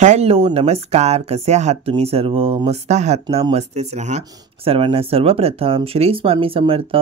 Hello, नमस्कार. कसे आहात तुम्ही सर्व? मस्त आहात ना? मस्तच राहा. सर्वांना सर्वप्रथम श्री स्वामी समर्थ.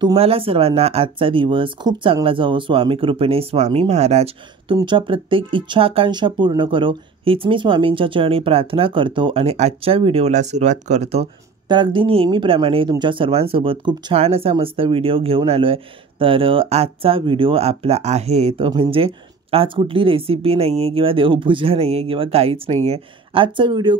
तुम्हाला सर्वांना आजचा दिवस खूप चांगला जावो. स्वामी कृपेने स्वामी महाराज तुमच्या प्रत्येक इच्छा आकांक्षा पूर्ण करो, हीच मी स्वामींच्या चरणी प्रार्थना करतो आणि आजच्या व्हिडिओला सुरुवात करतो. तर अगदी नेहमीप्रमाणे तुमच्या सर्वांसोबत खूप छान असा मस्त व्हिडिओ घेऊन आलो आहे. तर आजचा व्हिडिओ आपला आहे तो म्हणजे आज कुठली रेसिपी नाही आहे किंवा देवपूजा नाही आहे किंवा काहीच नाही आहे. आजचा व्हिडिओ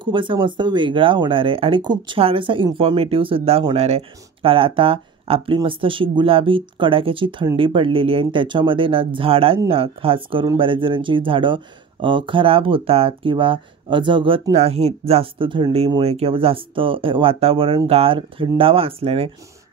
खूप असा मस्त वेगळा होणार आहे आणि खूप छान असा इन्फॉर्मेटिव्हसुद्धा होणार आहे. कारण आता आपली मस्त अशी गुलाबी कडाक्याची थंडी पडलेली आहे आणि त्याच्यामध्ये ना झाडांना खास करून बऱ्याच जणांची झाडं खराब होतात किंवा जगत नाहीत जास्त थंडीमुळे किंवा जास्त वातावरण गार थंडावा असल्याने.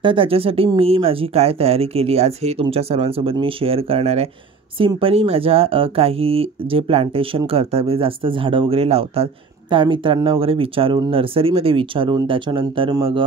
तर त्याच्यासाठी मी माझी काय तयारी केली आज हे तुमच्या सर्वांसोबत मी शेअर करणार आहे. सिम्पली माझ्या काही जे प्लांटेशन करतात म्हणजे जास्त झाडं वगैरे लावतात त्या मित्रांना वगैरे विचारून, नर्सरीमध्ये विचारून, त्याच्यानंतर मग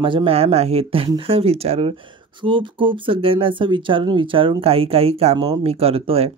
माझ्या मॅम आहेत त्यांना विचारून, खूप खूप सगळ्यांना असं विचारून काही काही कामं मी करतो आहे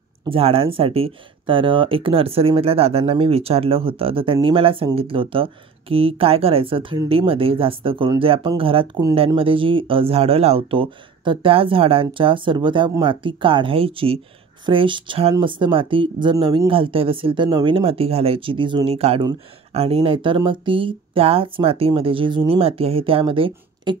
झाडांसाठी. तर एक नर्सरीमधल्या दादांना मी विचारलं होतं, तर त्यांनी मला सांगितलं होतं की काय करायचं थंडीमध्ये जास्त करून जे आपण घरात कुंड्यांमध्ये जी झाडं लावतो तर त्या झाडांच्या सर्व त्या माती काढायची, फ्रेश छान मस्त माती जर नवीन घालता येत असेल तर नवीन माती घालायची ती जुनी काढून, आणि नाहीतर मग ती त्याच मातीमध्ये जी जुनी माती आहे त्यामध्ये एक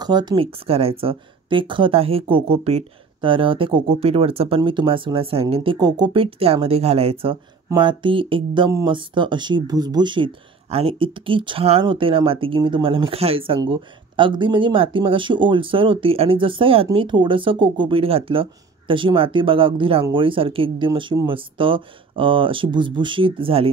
खत मिक्स करायचं. ते खत आहे कोकोपीट. तर ते कोकोपीटवरचं पण मी तुम्हाला सांगेन. ते कोकोपीट त्यामध्ये घालायचं. माती एकदम मस्त अशी भुसभुशीत आणि इतकी छान होते ना माती की मी काय सांगू. अगदी म्हणजे माती मग अशी ओलसर होती आणि जसं यात मी थोडंसं कोकोपीट घातलं तशी माती बघा अगदी रांगोळीसारखी एकदम अशी मस्त अशी भुसभुशीत झाली.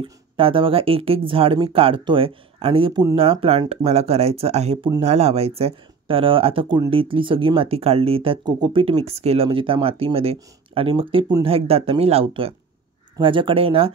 तर आता बघा एक एक झाड मी काढतोय आणि ते पुन्हा प्लांट मला करायचं आहे, पुन्हा लावायचं आहे. तर आता कुंडीतली सगळी माती काढली, त्यात कोकोपीट मिक्स केलं म्हणजे त्या मातीमध्ये, आणि मग ते पुन्हा एकदा आता मी लावतोय. माझ्याकडे ना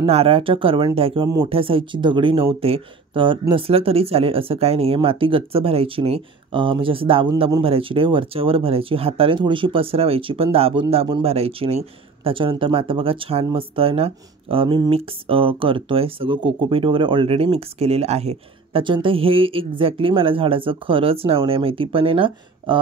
नारळाच्या करवंट्या किंवा मोठ्या साईजची दगडी नव्हते, तर नसलं तरी चालेल असं काय नाही आहे. माती गच्च भरायची नाही, म्हणजे असं दाबून दाबून भरायची नाही, वरच्यावर भरायची, हाताने थोडीशी पसरवायची पण दाबून दाबून भरायची नाही. त्याच्यानंतर मग आता बघा छान मस्त आहे ना मी मिक्स करतो आहे सगळं. कोकोपीट वगैरे ऑलरेडी मिक्स केलेलं आहे. त्याच्यानंतर हे एक्झॅक्टली मला झाडाचं खरंच नाव नाही माहिती, पण आहे ना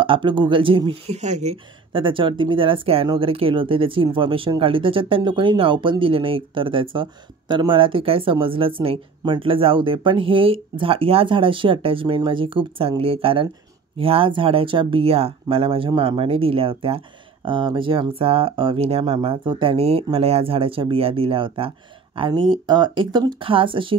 आपलं गुगल जेमिनी आहे तर त्याच्यावरती मी त्याला स्कॅन वगैरे केलं होतं, त्याची इन्फॉर्मेशन काढली. त्याच्यात त्यांनी लोकांनी नाव पण दिले नाही एकतर त्याचं. तर मला ते काय समजलंच नाही. म्हटलं जाऊ दे. पण हे ह्या झाडाशी अटॅचमेंट माझी खूप चांगली आहे, कारण ह्या झाडाच्या बिया मला माझ्या मामाने दिल्या होत्या. म्हणजे आमचा विन्या मामा, तो त्याने मला या झाडाच्या बिया दिल्या होत्या. आणि एकदम खास अशी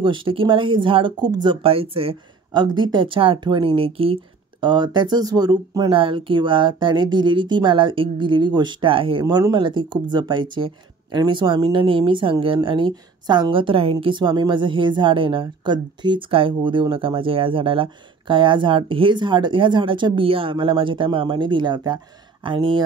गोष्ट की मला हे झाड खूप जपायचं आहे, अगदी त्याच्या आठवणीने की त्याचं स्वरूप म्हणाल किंवा त्याने दिलेली ती मला एक दिलेली गोष्ट आहे म्हणून मला ती खूप जपायची आहे. आणि मी स्वामींना नेहमी सांगेन आणि सांगत राहीन की स्वामी माझं हे झाड आहे ना कधीच काय होऊ देऊ नका माझ्या या झाडाला. काय ह्या झाडाच्या बिया मला माझ्या त्या मामाने दिल्या होत्या आणि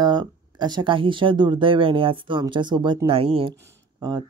अशा काहीशा दुर्दैवाने आज तो आमच्यासोबत नाही आहे.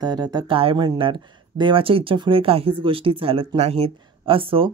तर आता काय म्हणणार, देवाच्या इच्छेपुढे काहीच गोष्टी चालत नाहीत. असो,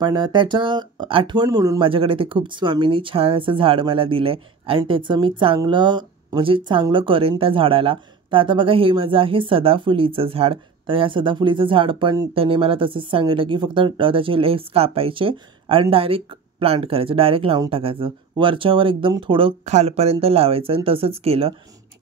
पण त्याचं आठवण म्हणून माझ्याकडे ते खूप स्वामींनी छान असं झाड मला दिलं आहे आणि त्याचं मी चांगलं करेन त्या झाडाला. तर आता बघा हे माझं आहे सदाफुलीचं झाड. तर या सदाफुलीचं झाड पण त्याने मला तसंच सांगितलं की फक्त त्याचे लेस कापायचे आणि डायरेक्ट प्लांट करायचं, डायरेक्ट लावून टाकायचं, वरच्यावर एकदम थोडं खालपर्यंत लावायचं. आणि तसंच केलं,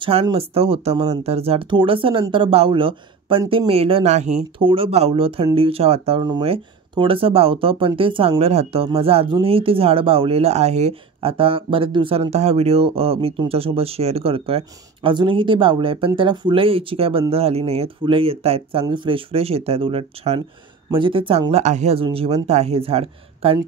छान मस्त होतं. मग नंतर झाड थोडंसं नंतर बावलं पण ते मेलं नाही. थोडं बावलं थंडीच्या वातावरणामुळे, थोडंसं बावतं पण ते चांगलं राहतं. माझं अजूनही ते झाड बावलेलं आहे. आता बऱ्याच दिवसानंतर हा व्हिडिओ मी तुमच्यासोबत शेअर करतो आहे. अजूनही ते बावलं आहे पण त्याला फुलं यायची काय बंद झाली नाही आहेत. फुलं येत आहेत, चांगली फ्रेश फ्रेश येत आहेत उलट छान. म्हणजे ते चांगलं आहे, अजून जिवंत आहे झाड. कारण तर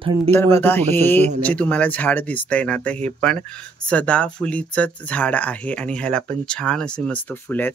थंडीमुळे बघा थोडंसं हे असं जे झालं. तुम्हाला झाड दिसतंय ना, तर हे पण सदाफुलीचंच झाड आहे आणि ह्याला पण छान असे मस्त फुलं आहेत.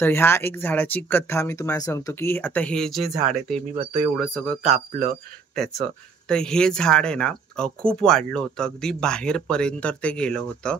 तर ह्या एक झाडाची कथा मी तुम्हाला सांगतो की आता हे जे झाड आहे ते मी बघतो एवढं सगळं कापलं त्याचं. तर हे झाड आहे ना खूप वाढलं होतं, अगदी बाहेरपर्यंत ते गेलं होतं.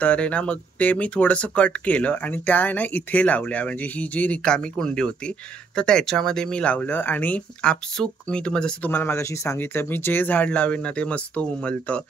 तर आहे ना मग ते मी थोडंसं कट केलं आणि त्या आहे ना इथे लावल्या, म्हणजे ही जी रिकामी कुंडी होती तर त्याच्यामध्ये मी लावलं. आणि आपसूक मी जसं तुम्हाला मागाशी सांगितलं, मी जे झाड लावेन ना ते मस्त उमलतं.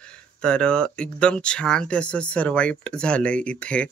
तर एकदम छान ते असं सर्वाइव्ड झालंय इथे.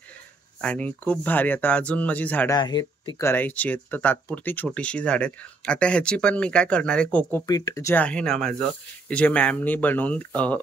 आणि खूप भारी. आता अजून माझी झाडं आहेत ती करायची आहेत, तर तात्पुरती छोटीशी झाडं आहेत. आता ह्याची पण मी काय करणार आहे, कोकोपीट जे आहे ना माझं, जे मॅमनी बनवून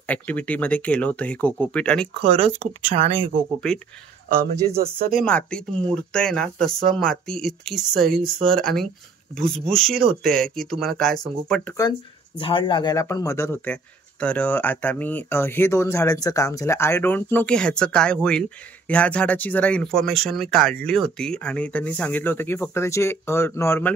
ॲक्टिव्हिटीमध्ये केलं होतं हे कोकोपीट, आणि खरंच खूप छान आहे हे कोकोपीट. म्हणजे जसं ते मातीत मुरतंय ना तसं माती इतकी सैलसर आणि भुसभुशीत होते की तुम्हाला काय सांगू, पटकन झाड लागायला पण मदत होते. तर आता मी हे 2 झाडांचं काम झालं. आय डोंट नो की ह्याचं काय होईल. ह्या झाडाची जरा इन्फॉर्मेशन मी काढली होती आणि त्यांनी सांगितलं होतं की फक्त त्याचे नॉर्मल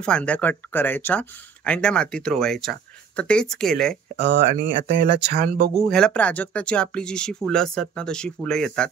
फांद्या कट करायच्या आणि त्या मातीत रोवायच्या. तर तेच केलंय. आणि आता ह्याला छान बघू, ह्याला प्राजक्ताची आपली जशी फुलं असतात ना तशी फुलं येतात.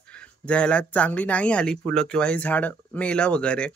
जर ह्याला चांगली नाही आली फुलं किंवा हे झाड मेलं वगैरे,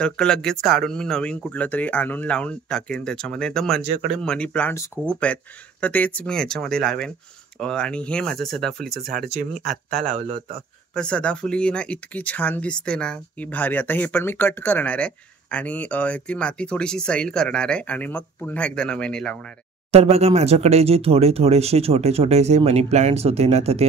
तर लगेच काढून मी नवीन कुठलं तरी आणून लावून टाकेन त्याच्यामध्ये. तर माझ्याकडे मनी प्लांट्स खूप आहेत, तर तेच मी ह्याच्यामध्ये लावेन. आणि हे माझं सदाफुलीचं झाड जे मी आत्ता लावलं होतं. पण सदाफुली ना इतकी छान दिसते ना की भारी. आता हे पण मी कट करणार आहे आणि ह्यातली माती थोडीशी सैल करणार आहे आणि मग पुन्हा एकदा नव्याने लावणार आहे. तर बघा माझ्याकडे जे थोडेसे छोटेसे मनी प्लांट्स होते ना, तर ते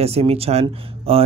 असे मी छान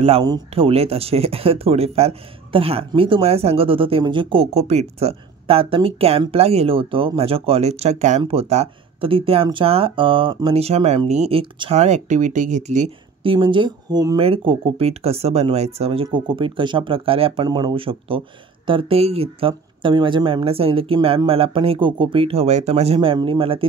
लावून ठेवलेत असे थोडेफार. तर हां, मी तुम्हाला सांगत होतो ते म्हणजे कोकोपीटचं. तर आता मी कॅम्पला गेलो होतो, माझ्या कॉलेजचा कॅम्प होता. तर तिथे आमच्या मनीषा मॅमनी एक छान ॲक्टिव्हिटी घेतली. ती म्हणजे होममेड कोकोपीट कसं बनवायचं, म्हणजे कोकोपीट कशाप्रकारे आपण बनवू शकतो, तर ते घेतलं. तर मी माझ्या मॅमना सांगितलं की मॅम मला पण हे कोकोपीट हवं आहे. तर माझ्या मॅमनी मला ते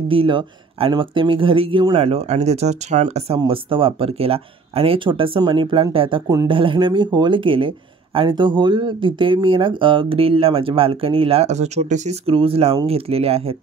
दिलं आणि मग ते मी घरी घेऊन आलो आणि त्याचा छान असा मस्त वापर केला. आणि हे छोटंसं मनी प्लांट आहे, आता कुंडाला ना मी होल केले आणि तो होल तिथे मी ना ग्रिलला माझ्या बाल्कनीला असं छोटेसे स्क्रूज लावून घेतलेले आहेत.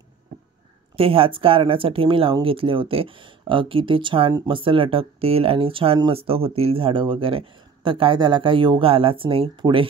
ते ह्याच कारणासाठी मी लावून घेतले होते की ते छान मस्त लटकतील आणि छान मस्त होतील झाडं वगैरे. तर काय त्याला काय योग आलाच नाही पुढे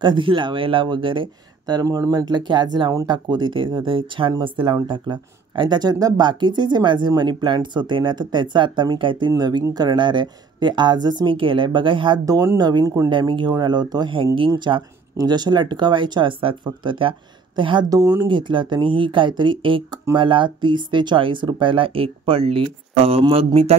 कधी लावायला वगैरे. तर म्हणून म्हटलं की आज लावून टाकू तिथे, तर ते छान मस्त लावून टाकलं. आणि त्याच्यानंतर बाकीचे जे माझे मनी प्लांट्स होते ना, तर त्याचं आता मी काहीतरी नवीन करणार आहे. ते आजच मी केलं आहे. बघा ह्या 2 नवीन कुंड्या मी घेऊन आलो होतो हँगिंगच्या, जशा लटकवायच्या असतात फक्त त्या. तर ह्या 2 घेतल्यात आणि ही काहीतरी एक मला 30 ते 40 रुपयाला एक पडली. मग मी त्या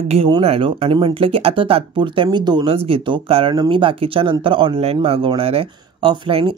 घेऊन आलो आणि म्हटलं की आता तात्पुरत्या मी 2च घेतो, कारण मी बाकीच्या नंतर ऑनलाईन मागवणार आहे. ऑफलाईन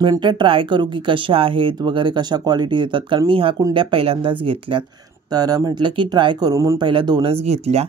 म्हणते ट्राय करू की कशा आहेत वगैरे, कशा क्वालिटी देतात, कारण मी ह्या कुंड्या पहिल्यांदाच घेतल्यात. तर म्हटलं की ट्राय करू म्हणून पहिल्या 2च घेतल्या.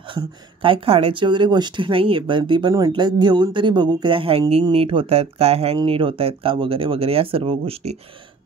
काय खाण्याची वगैरे गोष्ट नाही आहे, पण ती पण म्हटलं घेऊन तरी बघू की हँगिंग नीट होत आहेत, काय हँग नीट होत आहेत का वगैरे वगैरे या सर्व गोष्टी.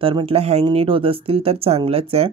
तर म्हटलं हँग नीट होत असतील तर चांगलंच आहे,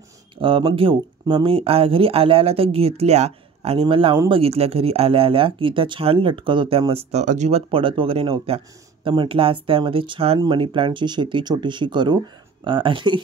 मग घेऊ. मग मी घरी आल्या आल्या त्या घेतल्या आणि मग लावून बघितल्या घरी आल्या आल्या की त्या छान लटकत होत्या मस्त, अजिबात पडत वगैरे नव्हत्या. तर म्हटलं आज त्यामध्ये छान मनी प्लांटची शेती छोटीशी करू आणि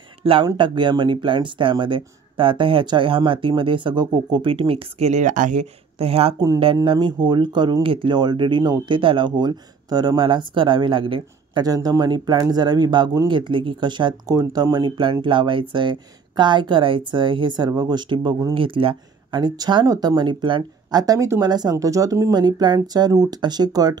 लावून टाकूया मनी प्लांट्स त्यामध्ये. तर आता ह्या मातीमध्ये सगळं कोकोपीट मिक्स केलेलं आहे. तर ह्या कुंड्यांना मी होल करून घेतले, ऑलरेडी नव्हते त्याला होल, तर मलाच करावे लागले. त्याच्यानंतर मनी प्लांट जरा विभागून घेतले की कशात कोणतं मनी प्लांट लावायचं आहे, काय करायचं आहे, हे सर्व गोष्टी बघून घेतल्या आणि छान होतं मनी प्लांट. आता मी तुम्हाला सांगतो, जेव्हा तुम्ही मनी प्लांटच्या रूट असे कट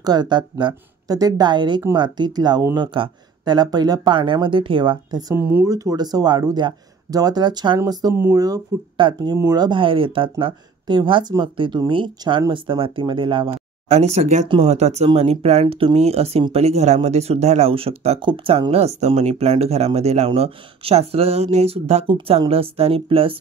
करतात ना, तर ते डायरेक्ट मातीत लावू नका. त्याला पहिलं पाण्यामध्ये ठेवा, त्याचं मूळ थोडंसं वाढू द्या. जेव्हा त्याला छान मस्त मुळं फुटतात, म्हणजे मुळं बाहेर येतात ना, तेव्हाच मग ते तुम्ही छान मस्त मातीमध्ये लावा. आणि सगळ्यात महत्त्वाचं, मनी प्लांट तुम्ही सिम्पली घरामध्ये सुद्धा लावू शकता. खूप चांगलं असतं मनी प्लांट घरामध्ये लावणं, शास्त्राने सुद्धा खूप चांगलं असतं आणि प्लस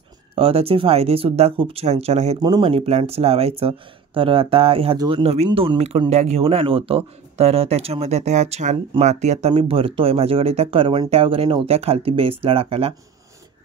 त्याचे फायदेसुद्धा खूप छान छान आहेत, म्हणून मनी प्लांट्स लावायचं. तर आता ह्या जो नवीन 2 मी कुंड्या घेऊन आलो होतो, तर त्याच्यामध्ये आता ह्या छान माती आता मी भरतो आहे. माझ्याकडे त्या करवंट्या वगैरे नव्हत्या खालती बेसला टाकायला,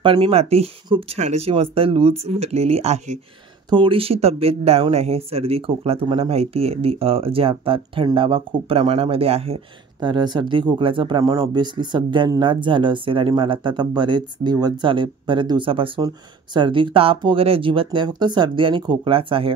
पण मी माती खूप छान अशी मस्त लूज भरलेली आहे. थोडीशी तब्येत डाऊन आहे, सर्दी खोकला तुम्हाला माहिती आहे, जे आता थंडावा खूप प्रमाणामध्ये आहे. तर सर्दी खोकल्याचं प्रमाण ऑब्व्हियसली सगळ्यांनाच झालं असेल आणि मला तर आता बरेच दिवस झाले, बरेच दिवसापासून सर्दी, ताप वगैरे अजिबात नाही, फक्त सर्दी आणि खोकलाच आहे,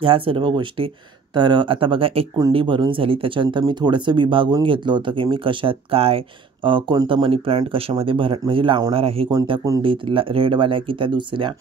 ह्या सर्व गोष्टी. तर आता बघा एक कुंडी भरून झाली. त्याच्यानंतर मी थोडंसं विभागून घेतलं होतं की मी कशात काय कोणतं मनी प्लांट कशामध्ये म्हणजे लावणार आहे, कोणत्या कुंडीत, रेडवाल्या की त्या दुसऱ्या.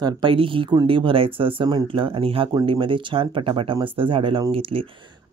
तर पहिली ही कुंडी भरायचं असं म्हटलं आणि ह्या कुंडीमध्ये छान पटापटा मस्त झाडं लावून घेतली.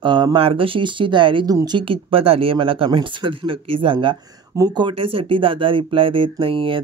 मार्गशीर्षची तयारी तुमची कितपत आली आहे मला कमेंट्समध्ये नक्की सांगा. मुखवट्यासाठी दादा रिप्लाय देत नाही आहेत,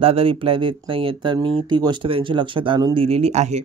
दादा रिप्लाय देत नाही आहेत, तर मी ती गोष्ट त्यांच्या लक्षात आणून दिलेली आहे.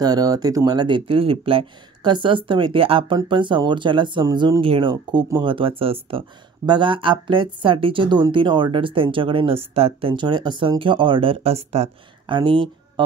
तर ते तुम्हाला देतील रिप्लाय. कसं असतं माहिती आहे, आपण पण समोरच्याला समजून घेणं खूप महत्त्वाचं असतं. बघा, आपल्यासाठीचे 2-3 ऑर्डर्स त्यांच्याकडे नसतात, त्यांच्याकडे असंख्य ऑर्डर असतात आणि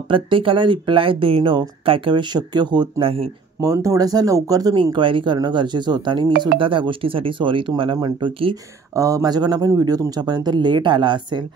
प्रत्येकाला रिप्लाय देणं काही काही वेळेस शक्य होत नाही. म्हणून थोडंसं लवकर तुम्ही इन्क्वायरी करणं गरजेचं होतं आणि मी सुद्धा त्या गोष्टीसाठी सॉरी तुम्हाला म्हणतो की माझ्याकडनं पण व्हिडिओ तुमच्यापर्यंत लेट आला असेल.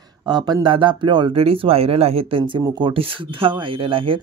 पण दादा आपले ऑलरेडीच व्हायरल आहेत, त्यांचे मुखवटेसुद्धा व्हायरल आहेत.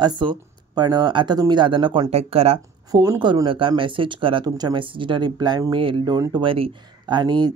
असो, पण आता तुम्ही दादांना कॉन्टॅक्ट करा, फोन करू नका, मेसेज करा, तुमच्या मेसेजला रिप्लाय मिळेल, डोंट वरी. आणि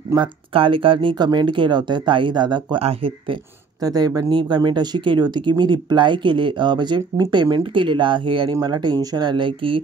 काल एकाने कमेंट केलं होतं, ताई दादा आहेत ते, तर त्यांनी कमेंट अशी केली होती की मी रिप्लाय केले, म्हणजे मी पेमेंट केलेलं आहे आणि मला टेन्शन आलं आहे की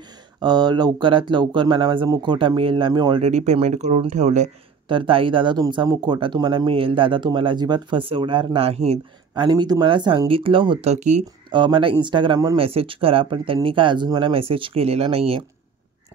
लवकरात लवकर मला माझा मुखवटा मिळेल ना, मी ऑलरेडी पेमेंट करून ठेवलं आहे. तर ताई दादा तुमचा मुखवटा तुम्हाला मिळेल, दादा तुम्हाला अजिबात फसवणार नाहीत. आणि मी तुम्हाला सांगितलं होतं की मला इंस्टाग्रामवर मेसेज करा, पण त्यांनी काय अजून मला मेसेज केलेला नाही आहे.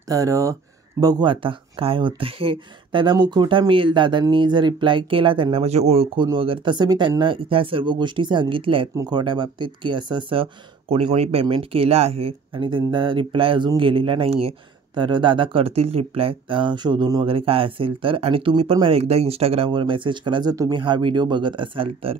तर बघू आता काय होतं आहे. त्यांना मुखवटा मिळेल, दादांनी जर रिप्लाय केला त्यांना म्हणजे ओळखून वगैरे, तसं मी त्यांना त्या सर्व गोष्टी सांगितल्या आहेत मुखवट्याबाबतीत की असं असं कोणी कोणी पेमेंट केलं आहे आणि त्यांना रिप्लाय अजून गेलेला नाही आहे. तर दादा करतील रिप्लाय शोधून वगैरे काय असेल तर. आणि तुम्ही पण मला एकदा इंस्टाग्रामवर मेसेज करा जर तुम्ही हा व्हिडिओ बघत असाल तर.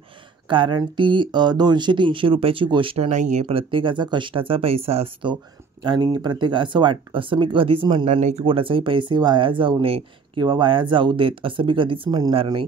कारण ती 200-300 रुपयाची गोष्ट नाही आहे, प्रत्येकाचा कष्टाचा पैसा असतो आणि असं मी कधीच म्हणणार नाही की कोणाचाही पैसे वाया जाऊ नये किंवा वाया जाऊ देत, असं मी कधीच म्हणणार नाही.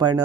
पण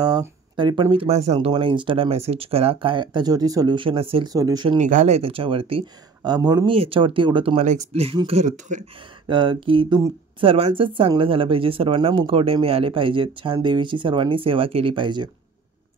तरी पण मी तुम्हाला सांगतो, मला इंस्टाला मेसेज करा, काय त्याच्यावरती सोल्युशन असेल, सोल्युशन निघालं आहे त्याच्यावरती. म्हणून मी ह्याच्यावरती एवढं तुम्हाला एक्सप्लेन करतो आहे की सर्वांचंच चांगलं झालं पाहिजे, सर्वांना मुखवटे मिळाले पाहिजेत, छान देवीची सर्वांनी सेवा केली पाहिजे.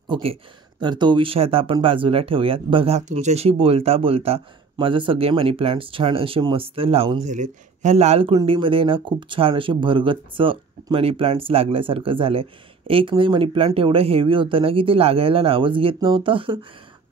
ओके, तर तो विषय आता आपण बाजूला ठेवूयात. बघा, तुमच्याशी बोलता बोलता माझं सगळे मनी प्लांट्स छान असे मस्त लावून झालेत. ह्या लाल कुंडीमध्ये ना खूप छान असे भरगच्च मनी प्लांट्स लागल्यासारखं झालं आहे. एक म्हणजे मनी प्लांट एवढं हेवी होतं ना की ते लागायला नावच घेत नव्हतं.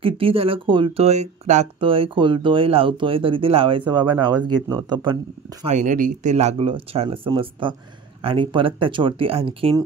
किती त्याला खोलतोय, टाकतोय, खोलतोय, लावतोय, तरी ते लावायचं बाबा नावच घेत नव्हतं. पण फायनली ते लागलं छान असं मस्त. आणि परत त्याच्यावरती आणखीन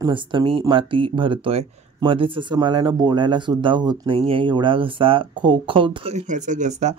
मस्त मी माती भरतोय. मध्येच असं मला ना बोलायला सुद्धा होत नाही आहे, एवढा घसा खवखवतोय माझा घसा,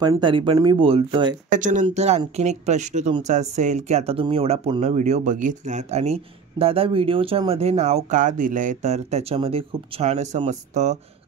पण तरी पण मी बोलतोय. त्याच्यानंतर आणखीन एक प्रश्न तुमचा असेल की आता तुम्ही एवढा पूर्ण व्हिडिओ बघितलात आणि दादा व्हिडिओच्या मध्ये नाव का दिलं आहे, तर त्याच्यामध्ये खूप छान असं मस्त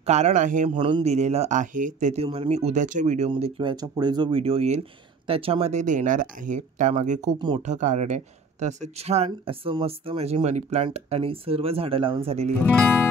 कारण आहे म्हणून दिलेलं आहे. ते तुम्हाला मी उद्याच्या व्हिडिओमध्ये किंवा याच्या पुढे जो व्हिडिओ येईल त्याच्यामध्ये देणार आहे. त्यामागे खूप मोठं कारण आहे. तर असं छान असं मस्त माझी मनी प्लांट आणि सर्व झाडं लावून झालेली आहेत.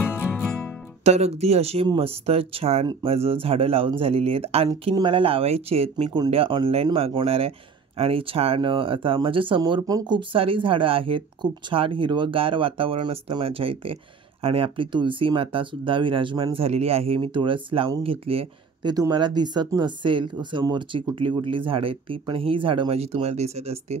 तर अगदी अशी मस्त छान माझं झाडं लावून झालेली आहेत. आणखीन मला लावायची आहेत, मी कुंड्या ऑनलाईन मागवणार आहे. आणि छान आता माझ्या समोर पण खूप सारी झाडं आहेत, खूप छान हिरवंगार वातावरण असतं माझ्या इथे. आणि आपली तुळशी मातासुद्धा विराजमान झालेली आहे, मी तुळस लावून घेतली आहे. ते तुम्हाला दिसत नसेल समोरची कुठली कुठली झाडं आहेत ती, पण ही झाडं माझी तुम्हाला दिसत असतील.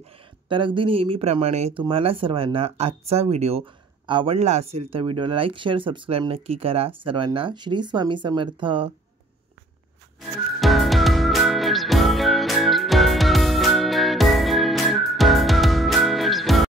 तर अगदी नेहमीप्रमाणे तुम्हाला सर्वांना आजचा व्हिडिओ आवडला असेल तर व्हिडिओला लाईक, शेअर, सबस्क्राईब नक्की करा. सर्वांना श्री स्वामी समर्थ.